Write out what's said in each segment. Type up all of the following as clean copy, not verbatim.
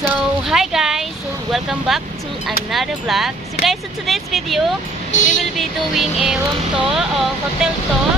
So hi guys, so welcome back to another vlog. So guys, in today's video we will be doing a room tour or hotel tour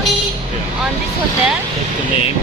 on this hotel. That's the name.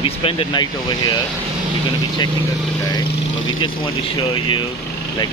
We spend the night over here. We're going to be checking out today, but we just want to show you, like,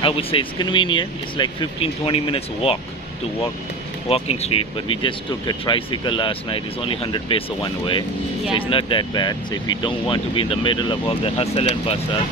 I would say it's convenient. It's like 15-20 minutes walking street, but we just took a tricycle last night. It's only 100 peso one way, so it's not that bad. So if you don't want to be in the middle of all the hustle and bustle,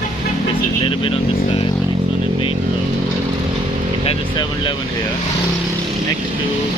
this is a little bit on the side, but it's on the main road. It has a 7-Eleven here next to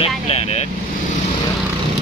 Red Planet.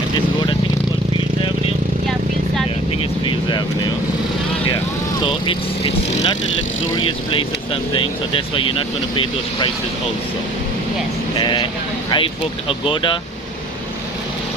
And this road, I think it's called Fields Avenue. Yeah, Fields Avenue. Yeah, I think it's Fields Avenue. Yeah. So it's not a luxurious place or something, so that's why you're not going to pay those prices also. Yes. I booked Agoda,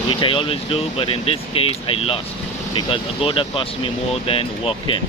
which I always do, but in this case I lost because Agoda cost me more than walk-in.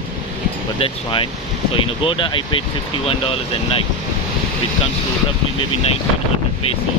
But that's fine. So in Agoda I paid $51 a night, which comes to roughly maybe 1900 peso.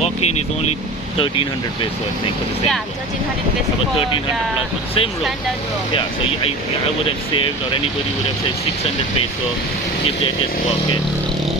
Walk-in is only 1300 peso, I think, for the same room. 1300 peso About for 1300 plus for the same room. Standard room. Yeah, so I would have saved, or anybody would have saved 600 peso if they just walk in.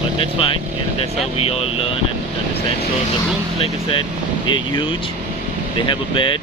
But that's fine, you know, that's how we all learn and understand. So the rooms, like I said, they're huge. They have a bed,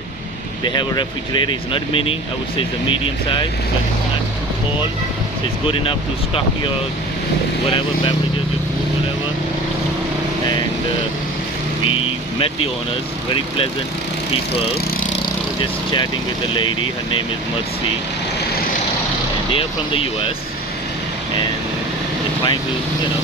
they have a refrigerator. It's not mini, I would say it's a medium size, but it's not too tall. So it's good enough to stock your whatever, beverages, your food, whatever. And we met the owners, very pleasant people. We were just chatting with the lady, her name is Mercy. And they are from the US, and they're trying to, you know,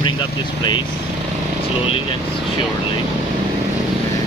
bring up this place slowly and surely.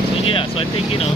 So yeah, so I think, you know,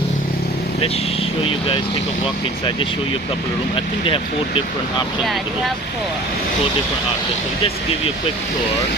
let's show you guys, take a walk inside, just show you a couple of rooms. I think they have 4 different options. Yeah, they have 4. 4 different options. So we'll just give you a quick tour.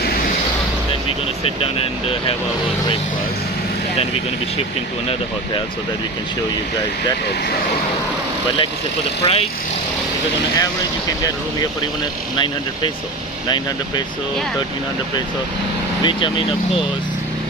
Then we're going to sit down and have our breakfast. Then we're going to be shifting to another hotel so that we can show you guys that also. But like I said, for the price, because on an average you can get a room here for even at 900 peso. 900 peso, 1300 peso. Which, I mean, of course,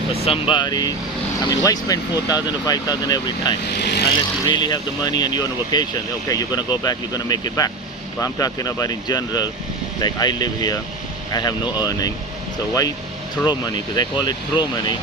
for somebody, I mean, why spend 4,000 or 5,000 every time? Unless you really have the money and you're on a vacation. Okay, you're going to go back, you're going to make it back. But I'm talking about in general, like I live here, I have no earning. So why throw money? Because I call it throw money.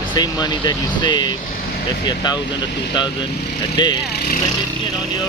The same money that you save, let's say 1,000 or 2,000 a day, spend it, you know, on your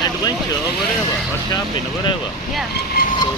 adventure or whatever, or shopping or whatever. Yeah.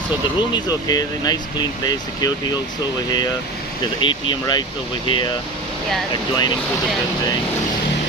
So the room is okay. It's a nice clean place. Security also over here. There's an ATM right over here. Yeah. Adjoining to the building.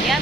Yep.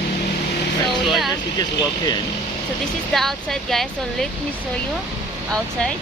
So I guess you just walk in. So this is the outside, guys. So let me show you outside.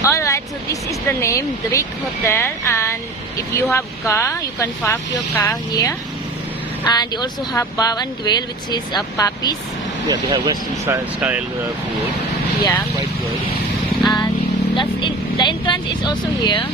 Alright, so this is the name, Drake Hotel, and if you have car, you can park your car here. And they also have bar and grill, which is Papi's. Yeah, they have Western style food. Yeah. Quite good. And that's the entrance is also here.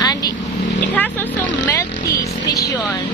And it has also Malate station.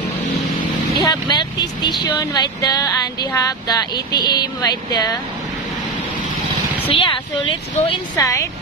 They have Malate station right there, and they have the ATM right there. So yeah, so let's go inside.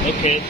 Okay.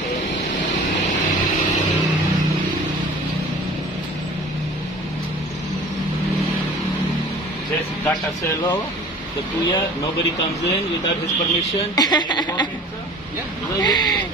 There's Gata Selo, the Puya, nobody comes in without his permission.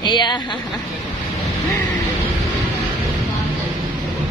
Yeah.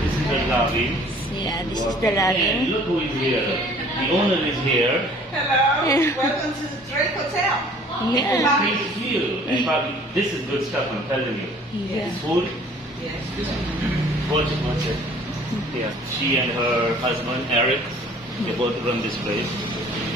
This is the lobby. Yeah, this is the lobby. And look who is here. The owner is here. Hello, welcome to the Drake Hotel. Yeah. Thank you. And Bobby, this is good stuff, I'm telling you. Yeah. It's food. Yes. Watch it. Yeah. She and her husband, Eric, they both run this place.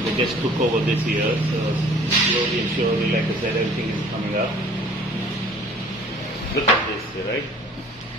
They just took over this year, so slowly slowly and surely, like I said, everything is coming up. Look at this, right?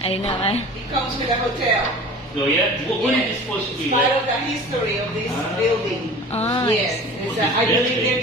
I know. It comes with a hotel. So yeah, what is this supposed to It's be? part Like? of the history of this building. Ah, Yes, it's I believe they're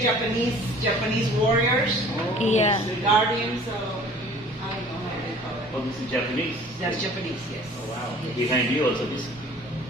Japanese warriors. Yeah. The guardians of, I don't know how they call it. Oh, this is Japanese. That's Japanese, yes. Oh wow. Behind you also this.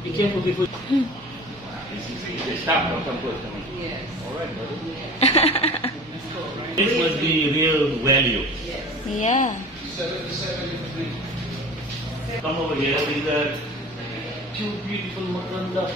Be careful before. This is stop. Don't come close. Come on. Yes. All right, brother. Let's go, right? This was the real value. Yes. Yeah. Come over here. These are two beautiful Makanda.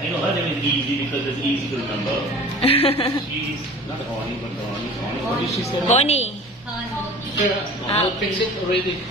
I know her name is easy because it's easy to remember. She's not Oni, but Oni. What is she saying? Bonnie. Sure, Ah, I'll fix it already.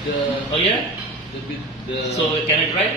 Oh yeah? The So can I try?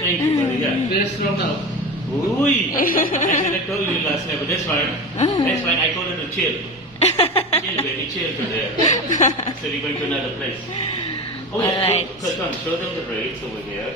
Thank you, buddy. Yeah. there's no now. Ooh. Actually, I told you last night, but that's fine. That's fine. I told her to chill. Chill, baby. Chill to there. So we're going to another place. Oh yeah. Alright. So, come, show them the rates over here.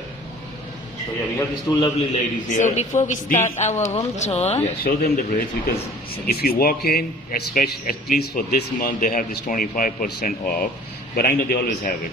So yeah, we have these two lovely ladies here. So before we start These- our room tour, Yeah, show them the rates because if you walk in, especially at least for this month, they have this 25% off. But I know they always have it.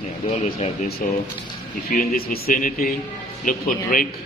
Yeah, they always have this. So if you're in this vicinity, look for Yeah. Drake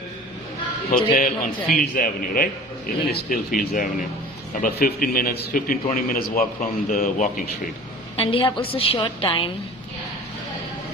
Hotel on Hotel. Fields Avenue, right? Isn't it still Fields Avenue? About 15 minutes, 15-20 minutes walk from the walking street. and they have also short time.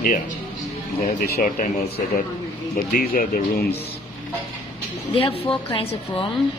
Yeah, they have the short time also, but these are the rooms. They have 4 kinds of room.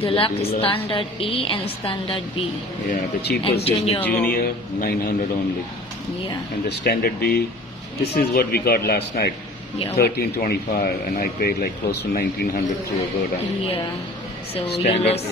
Deluxe, Deluxe. standard E, and standard B. Yeah, the cheapest And is the junior junior, 900 only. Yeah. And the standard B, this is what we got last night, Yeah. 1325, and I paid like close to 1900 to go down. Yeah. So you Standard lost.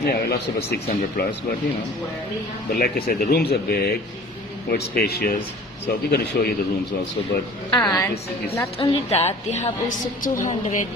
yeah, I lost about 600 plus, but you know. But like I said, the rooms are big, quite spacious. So we're going to show you the rooms also, but And this is- not only that, they have also 200.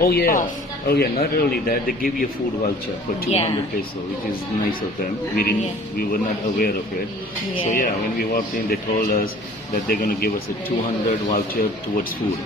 oh yeah, off. oh yeah. Not only that, they give you a food voucher for 200 Yeah. peso, which is nice of them. We didn't, Yeah. we were not aware of it. So Yeah. yeah, when we walked in, they told us that they're going to give us a 200 voucher towards food,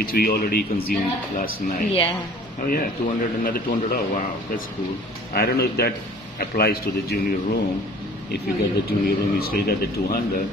which we already consumed last night. Yeah. Oh yeah, 200, another 200. Oh wow, that's cool. I don't know if that applies to the junior room. If you get the junior room, you still get the 200.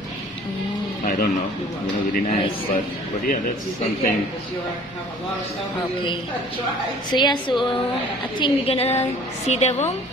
I don't know. You know, we didn't ask, but yeah, that's something. Because you have a lot of stuff in Okay. your try. So yeah, so I think we're gonna see the room.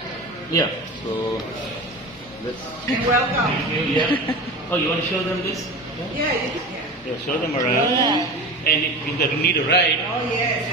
Yeah. So let's. And welcome. Yeah. Oh, you want to show them this? Yeah, Yeah, show them around. Yeah. And if they need a ride, Oh, yes.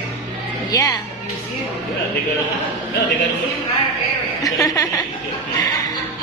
Yeah. Museum. yeah, they gotta. No, they gotta look. In our area.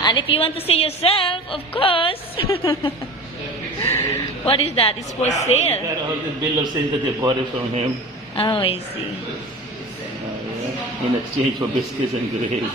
And if you want to see yourself, of course. What is that? It's for Wow, sale. got all the bill of sale that they bought it from him. Oh, I see. Yeah. In exchange for biscuits and gravy.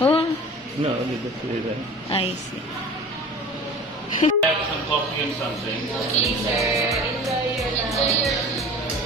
Oh, No, they just say that. I see. Have some coffee and something. Okay, sir. Enjoy your lunch.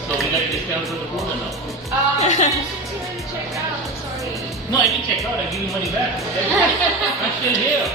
So we got a discount for the food or no? Since you already checked out, I'm sorry. No, I didn't check out. I give you money back. I'm still here.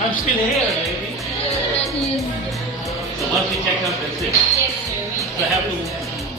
I'm still here, baby. So once you check out, that's it. Yes, sir. So I have to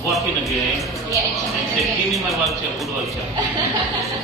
walk in again Yeah, it's and say, give me my voucher, food voucher.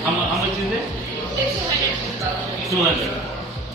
How much is it? $200. 200.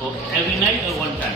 Okay. Every night or one time?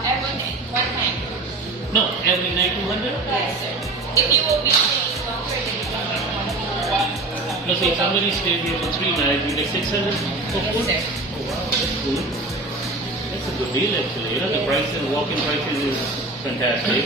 Every night. One time. No, every night 200? Yes, sir. If you will be staying longer, then you can get one. No, so if somebody stays here for 3 nights, you get 600 for Yes, food? sir. Oh, wow, that's cool. That's a good deal actually. You know, the price and walk-in prices is fantastic.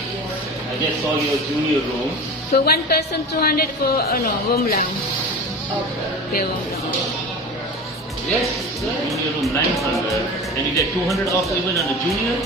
I just saw your junior room. For one person, 200 for room lang. Per room lang. Yes, junior room 900, and you get 200 off even on the junior.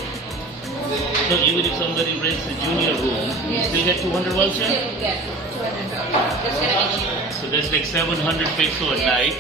So even if somebody rents a junior room, you still get 200 voucher. Still get $200. That's gonna be cheaper. So that's like 700 peso a night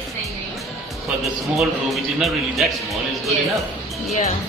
for the small room, which is not really that small. It's good Yes. enough. Yeah.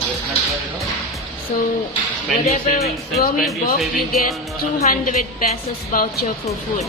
That's not bad at all. So Spend your whatever savings, room spend you your book, you savings get on 200 pesos voucher for food.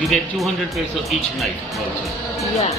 You get 200 peso each night voucher. Yeah.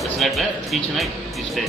That's not bad. Each night you stay.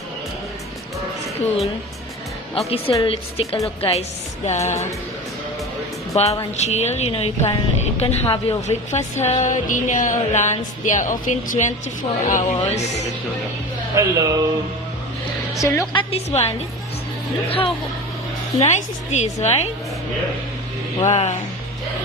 It's cool. Okay, so let's take a look, guys. The bar and chill. You know, you can have your breakfast here, dinner, or lunch. They are open 24 hours. Hello. So look at this one. Look how nice is this, right? Yeah. Wow.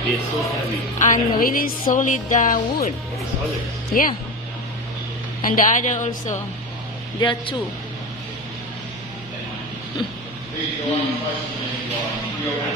It's so heavy. And really solid wood. Very solid. Yeah. And the other also. There are two.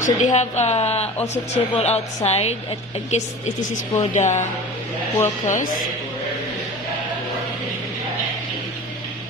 So they have also table outside. I guess this is for the workers.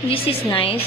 This is nice.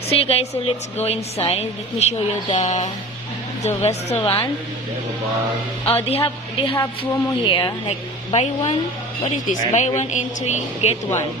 So you guys, so let's go inside. Let me show you the restaurant. They have a bar. They have promo here, like buy one. What is this? Buy one entry, get one.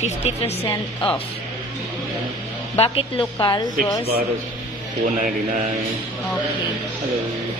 50% off. Bucket local 6 was bottles, $4.99. okay. Hello.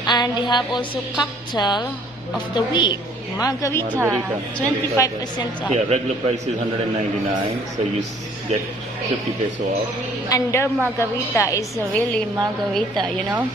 And they have also cocktail of the week, margarita. 25% off. Yeah, regular price is $199, so you get 50 peso off. And their margarita is really margarita, you know.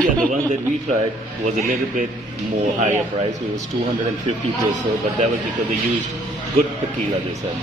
Yeah, the one that we tried was a little bit more higher Yeah. price. It was 250 peso, but that was because they used good tequila, they said.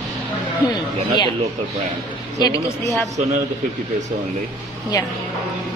Yeah, not Yeah. the local brand. Yeah, because they have- So another 50 peso only. Yeah,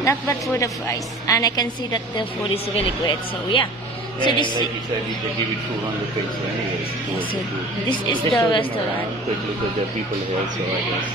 not bad for the price, and I can see that the food is really great. So yeah, so Yeah, this like you said, they give you 200 peso anyways. so this is Just the show them restaurant. around quickly because there are people here also, I guess.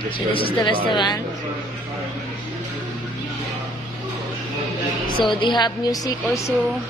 Just So show this is them the bar. restaurant. So they have music also.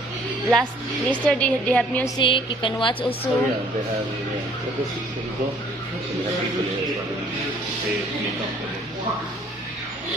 Yesterday they have music. You can watch also. So yeah, they have. So this is so go. So they have people here, so they feel comfortable.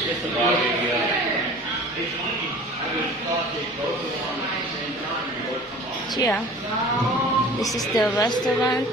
Just a bar area. So yeah, this is the restaurant.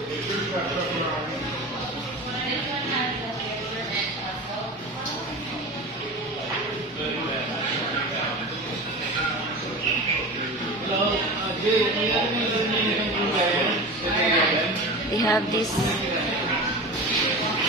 They have this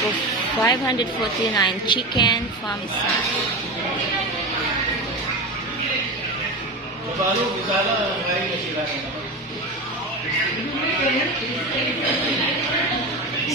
for 549 chicken parmesan.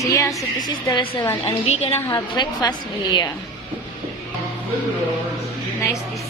So yeah, so this is the restaurant, and we're gonna have breakfast here. Nice, this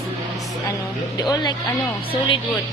they all like solid wood.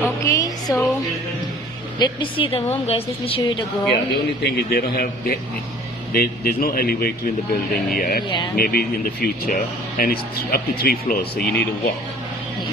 Okay, so let me see the room, guys. Let me show you the room. Yeah, the only thing is they don't have. There's no elevator in the building yet. Yeah. Maybe in the future, and it's up to 3 floors, so you need to walk.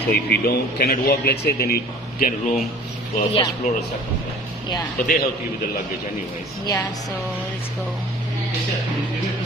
So if you cannot walk, let's say, then you get a room for Yeah. first floor or second floor. Yeah. But they help you with the luggage anyways. Yeah, so let's go.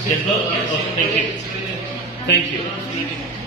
Let's go. Oh, thank you. Thank you.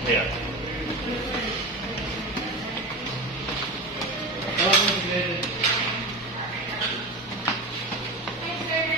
Yeah.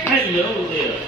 Hello there.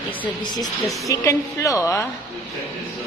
Okay, so this is the second floor.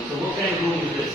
So what kind of room is this?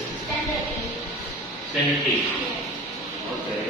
Standard 8. Okay.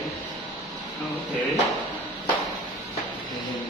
Okay.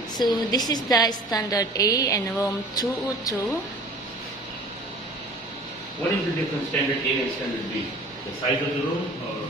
So this is the standard A and room 202. What is the difference standard A and standard B? The size of the room or?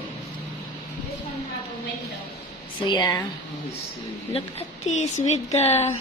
This one have a window. So yeah, I see. look at this with the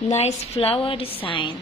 nice flower design.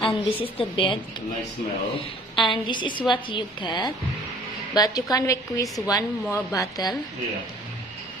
And this is the bed. A nice smell. And this is what you get. But you can request one more bottle. Yeah.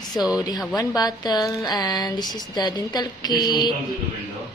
So they have one bottle, and this is the dental This room kit comes with a window.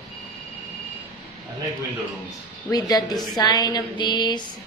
I like window rooms. with the Actually, I design request of a window. this.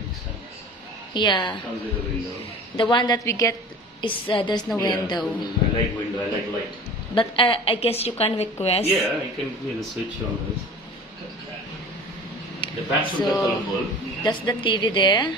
Makes sense. Yeah, Comes with a window. the one that we get is there's no Yeah, window. I like window. I like light. But I guess you can request. Yeah, you can switch on this. The bathrooms are So colorful. that's the TV there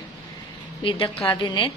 with the cabinet.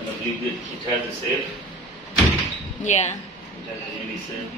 And I believe it has a safe. Yeah, It has a mini safe.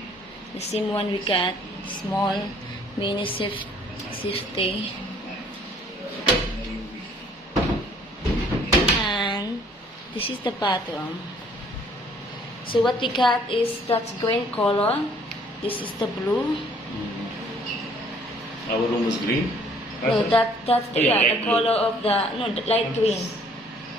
the same one we got. small mini safety. And this is the bathroom. So what we got is that green color. This is the blue. Our room is green. No, that's the, Yeah, yeah, light the blue. color of the the light green.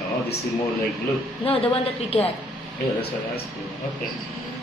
Oh, this is more like blue. No, the one that we get. Yeah, that's what I asked you. Okay.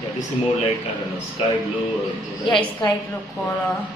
Yeah, this is more like, I don't know, sky blue or whatever. Yeah, sky blue color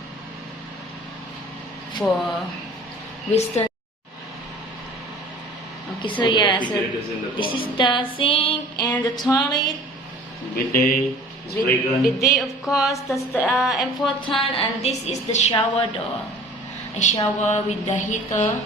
for Western. Okay, so Oh, the yeah, so refrigerator's in the this is corner. the sink and the toilet. Bidet, spray gun. Bidet, of course, that's the important. And this is the shower door. A shower with the heater.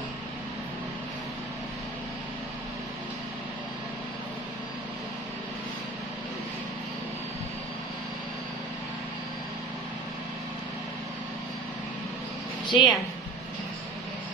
So yeah.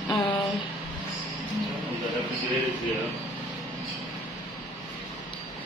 The refrigerator is here.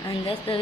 And that's the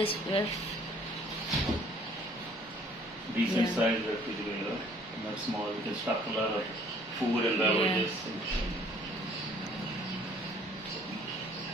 Decent Yeah. size refrigerator. Not small. You can stock a lot of food and beverages.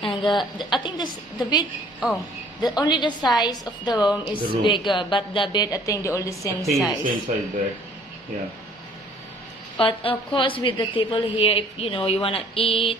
and I think the bed. Oh, only the size of the room is The room. bigger, but the bed I think they're all the same I think size. the same size bed. Yeah. But of course, with the table here, if you wanna eat,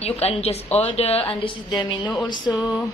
you can just order, and this is the menu also.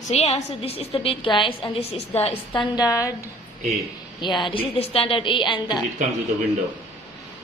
So yeah, so this is the bed, guys, and this is the standard. A. Yeah, this is the standard A, and the, It comes with a window.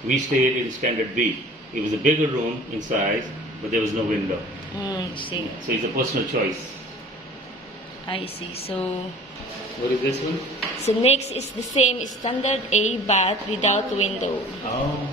We stayed in standard B. It was a bigger room in size, but there was no window. see, So it's a personal choice. I see. So What is this one? next is the same standard A, but without window. Oh.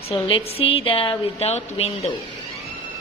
So let's see the without window.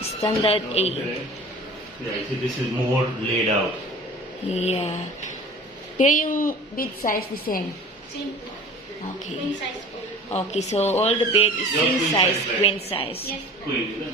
Standard A. Okay. Yeah, so this is more laid out. Yeah. Pero yung bed size the same. Same. Okay. Queen size po. Okay, so all the bed is Your queen queen size, size bed. queen size. Yes. Queen, isn't it?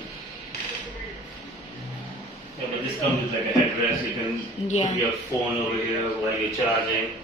Yeah, but this comes with like a headrest. You can Yeah. put your phone over here while you're charging.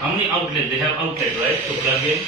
How many outlets? They have outlet, right, to plug in?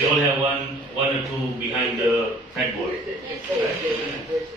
They all have one or two behind the headboard. Right?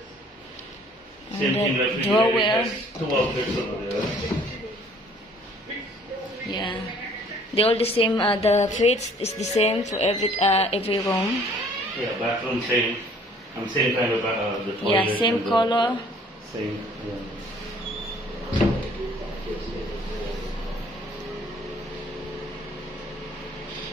Same And thing, the refrigerator drawer. has two outlets over there. Yeah. They all the same. The fridge is the same for every room. Yeah, bathroom same. Same kind of the toilet. Yeah, same and the- color. Same. Yeah.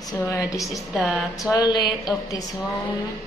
So this is the toilet of this home,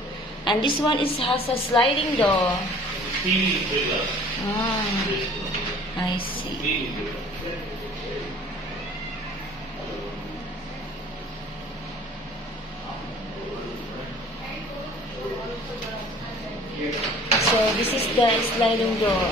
and this one has a sliding door. TV is bigger. Ah, This one. I see. TV is bigger. So this is the sliding door.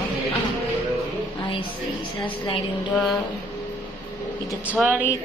I see. It's a sliding door with the toilet,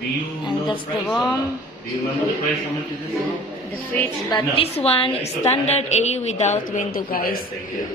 Do you and know that's the the price or room. not? Do you remember the price? How much is this one? The fridge, but No. this one Yeah, is it's standard okay. A without window, guys. Yeah.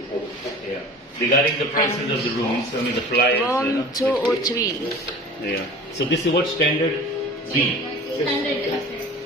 Yeah. Regarding the prices of the rooms, I mean the flyers. Room 203. Yeah. So this is what standard B. Standard class.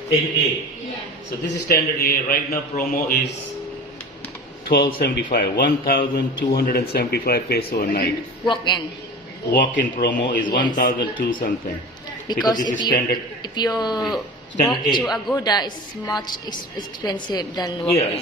In A. Yeah. So this is standard A. Right now promo is 1275, 1,275 peso a night. Walk-in. Walk-in promo is Yes. 1,002 something. Because this if is you standard. Standard walk A. to Agoda, it's much expensive than walk-in. Yeah,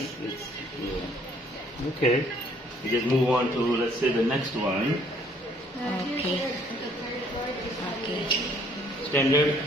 yeah. Okay. We just move on to, let's say, the next one. Okay. Okay. Standard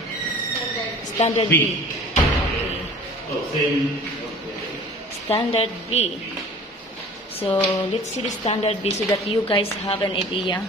Standard B. B. Okay. Oh, same. Okay. Standard B. So let's see the standard B so that you guys have an idea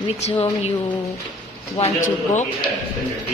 which home you want That's to what book. we have, standard B.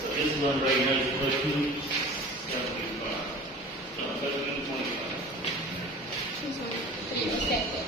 So this one right now is 1375. No, 1325.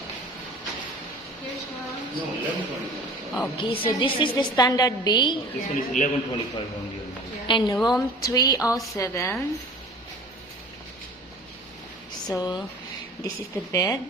Here's one. No, 1125. Okay, so this is the standard B. This one is 1125 only. Yeah. And room 307. So this is the bed.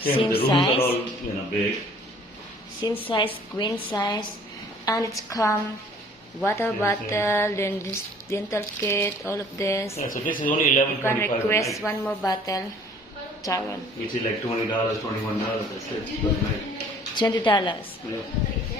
Same the rooms size. are all big. Same size, queen size, and it's come water bottle, then this dental kit, all of this. Yeah, so this is only You can $11.25 a request night, one more bottle, towel, which is like $20, $21. That's it per night. $20.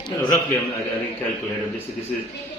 Yeah. Roughly, I didn't calculate it. This is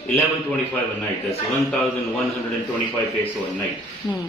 $11.25 a night. That's 1,125 peso a night. Hmm.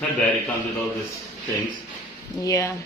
Not bad. It comes with all these things. Yeah.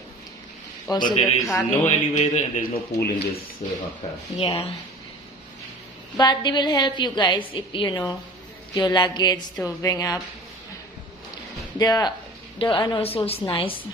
Also But there the is cabin. no elevator and there's no pool in this hotel. Yeah. But they will help you guys if your luggage to bring up. The also is nice.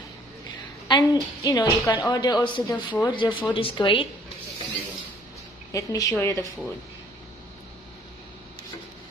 And you can order also the food. The food is great. Let me show you the food.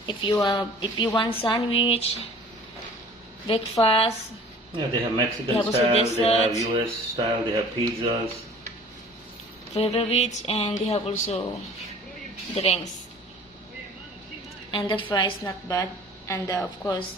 If you want sandwich, breakfast, Yeah, they have Mexican They have also style, they have desserts. US style, they have pizzas. beverage, and they have also drinks. And the price not bad, and of course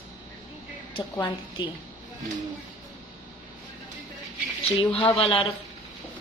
the quantity. Mm. So you have a lot of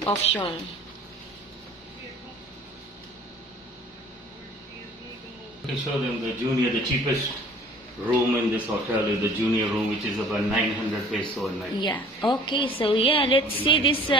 option. I show them the cheapest room in this hotel is the junior room, which is about 900 peso a night. Yeah. Okay. So yeah, let's see this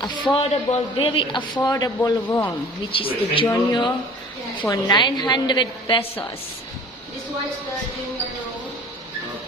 affordable, very affordable room, which is the junior for 900 pesos. This one is the junior room.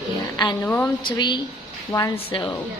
Okay. Yeah, and room 310.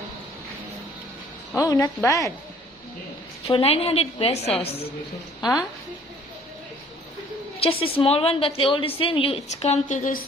Oh, not bad. For 900 pesos. Huh? Just a small one, but they all the same. It's come to this.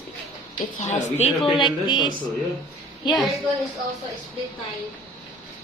It has we could have table taken like this this. also, yeah. This one is also a split time.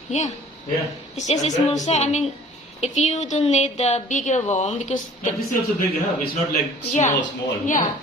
Yeah. Yeah. It's just a Not small bad, size. I mean, if you don't need the bigger room, because But this is also big enough. It's not like small. Yeah.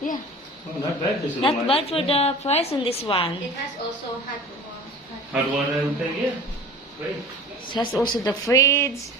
Yeah. Oh, not bad. This room. Not bad for the price on this one. It has also Hot water and everything, yeah. Great. It has also the fridge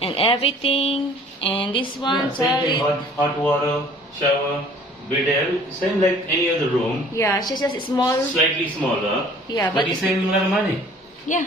and everything. And this one, Yeah, same thing. Hot water, shower, bidet, same like any other room. yeah, it's just small. Slightly smaller. Yeah, but but you're saving a lot of money. Yeah.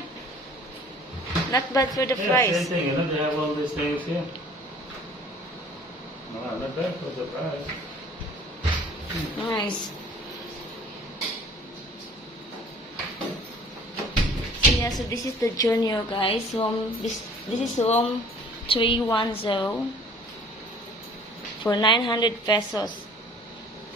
Not bad for the Yeah, price. same thing. They have all these things here. No, not bad for the price. Nice. So yeah, so this is the junior, guys. This is room 310 for 900 pesos.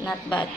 Not bad.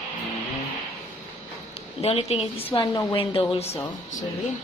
The only thing is this one no window also. So yeah,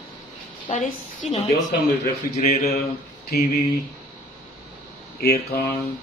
but it's They all it's, come with refrigerator, TV, air con.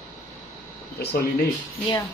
That's all you need. yeah.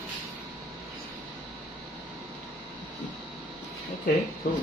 Okay, cool.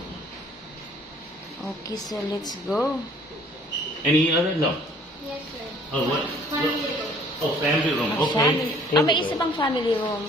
Okay, so let's go. Any other? No. Yes, sir. Oh, what? Family room. Oh, family room. A Okay. family. May isa pang family room.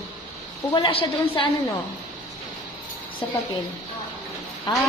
O wala siya doon sa ano, no? Sa papel. Ah.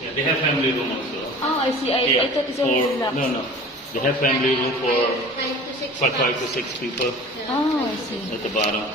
Yeah, they have family room also. Oh, I see. I thought it's only deluxe. No. They have family room for 5 to 6 5 to 6 people Oh, I see. at the bottom.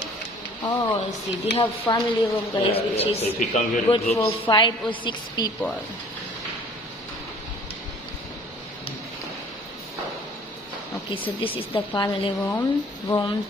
Oh, I see. They have family room, guys, Yeah, which yeah. is So if you come here in good for groups. 5 or 6 people. Okay, so this is the family room. Room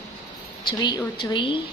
303.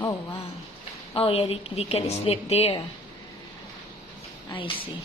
Oh, wow. Oh, yeah, they can sleep there. I see.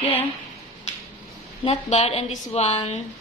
Yeah. Not bad. And this one,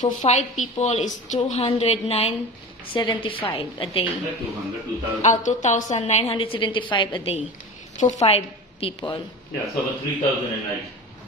for 5 people, is 209.75 a day. Like 200, 2000. 2,975 a day for 5 people. Yeah, so about 3,000 a night.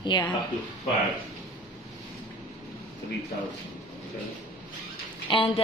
Yeah. Up to 5. 3,000. Okay. And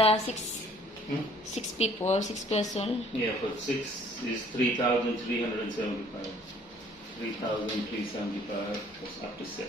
6 people, 6 person. Yeah, for 6 is 3,375. 3,375 plus up to 6.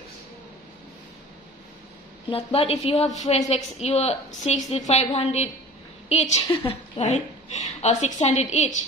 Not bad if you have friends like you are 500 each, right? Or 600 each.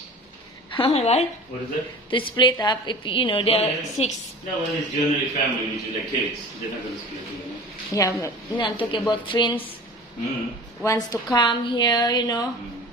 Right? What is that? To split up if you know there Oh, are yeah. 6. No, when it's generally family, which is like kids, they're not going to split together. Yeah, but you know, I'm talking about friends Mm. wants to come here, you know. Mm.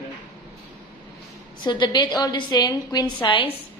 Okay. So the bed all the same, queen size.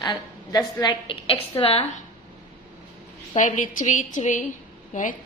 Yeah. That's like extra. 5 3, right?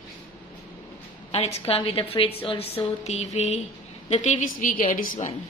And it's come with the fridge also, TV. The TV is bigger, this one.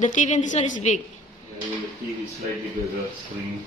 The TV on this one is big. Yeah, well, the TV is slightly bigger screen.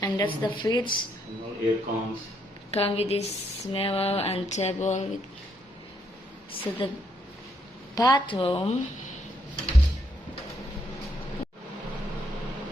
And that's the fridge. All air cons. Come with this mirror and table. So the bathroom.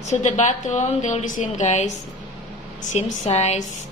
So the bathroom, they're all the same, guys. Same size,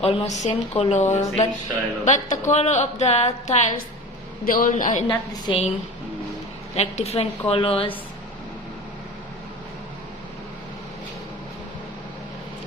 almost same color, The same style of but the the color of the tiles, they all are not the same, like different colors.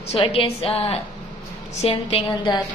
So I guess same thing on that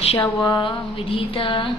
shower with heater.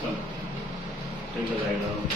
So, take the light out.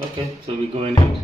Okay, so we go in it.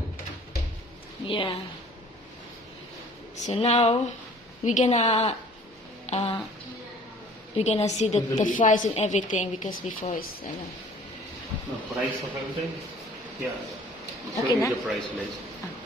Yeah. So now we're gonna see the price and everything, because before it's No, price of everything? Yeah. Show Okay, me na? the price list.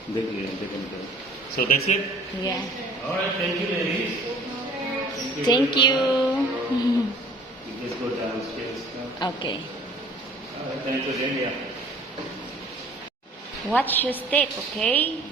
They can tell. So that's it? yeah. Alright, thank you ladies. Thank very you. much. You just go downstairs now. Okay. Alright, thank you again, yeah. Watch your step, okay?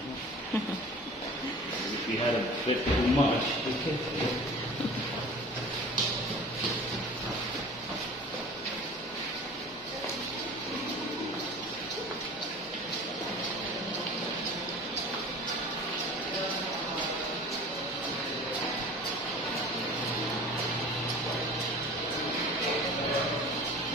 If we had a bit too much, okay.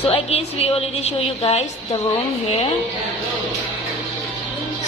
So I guess we already show you guys the room here.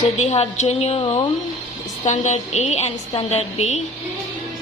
So they have junior room, standard A and standard B.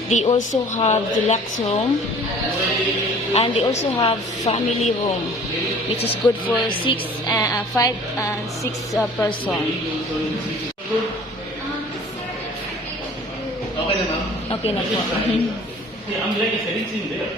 They also have deluxe room, and they also have family room, which is good for 5 and 6 person. Okay na po. Yeah, I'm like I said, it's in there.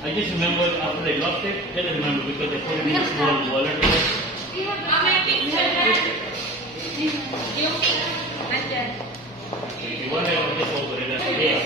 I just remember after I lost it, then I remember because I put it in a small wallet. If you want, I will just open it up. Yeah.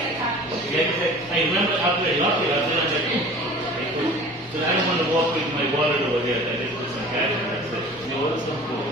Like I said, I remember after I lost it, I was like, I put, so I don't want to walk with my wallet over there. I just put some cash and that's it. You know, what's some cool?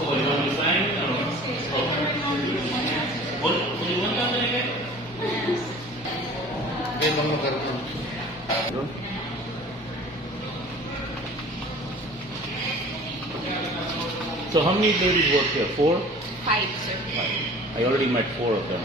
So, what, you want me to sign? Only one time again? So how many ladies work here? 4? 5, sir. I already met 4 of them.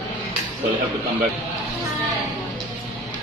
So I'll have to come back.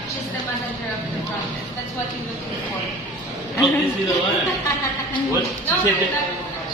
She's the manager of the front desk. That's what you're looking for. Oh, this is the one. What?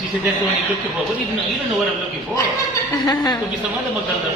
She said that's the one you're looking for. What do you know? You don't know what I'm looking for. Could be some other maganda.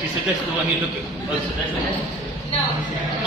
She said that's the one you're looking for. Oh, so that's the one? No.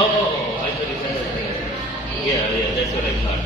Oh, I thought you said that. Yeah, that's what I thought.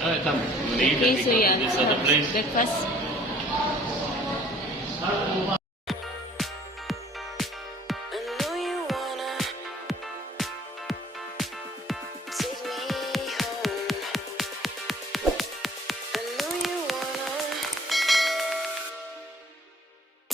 Alright, come. You wanna eat? Okay, so yeah, This other place. breakfast.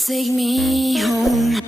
Take me home.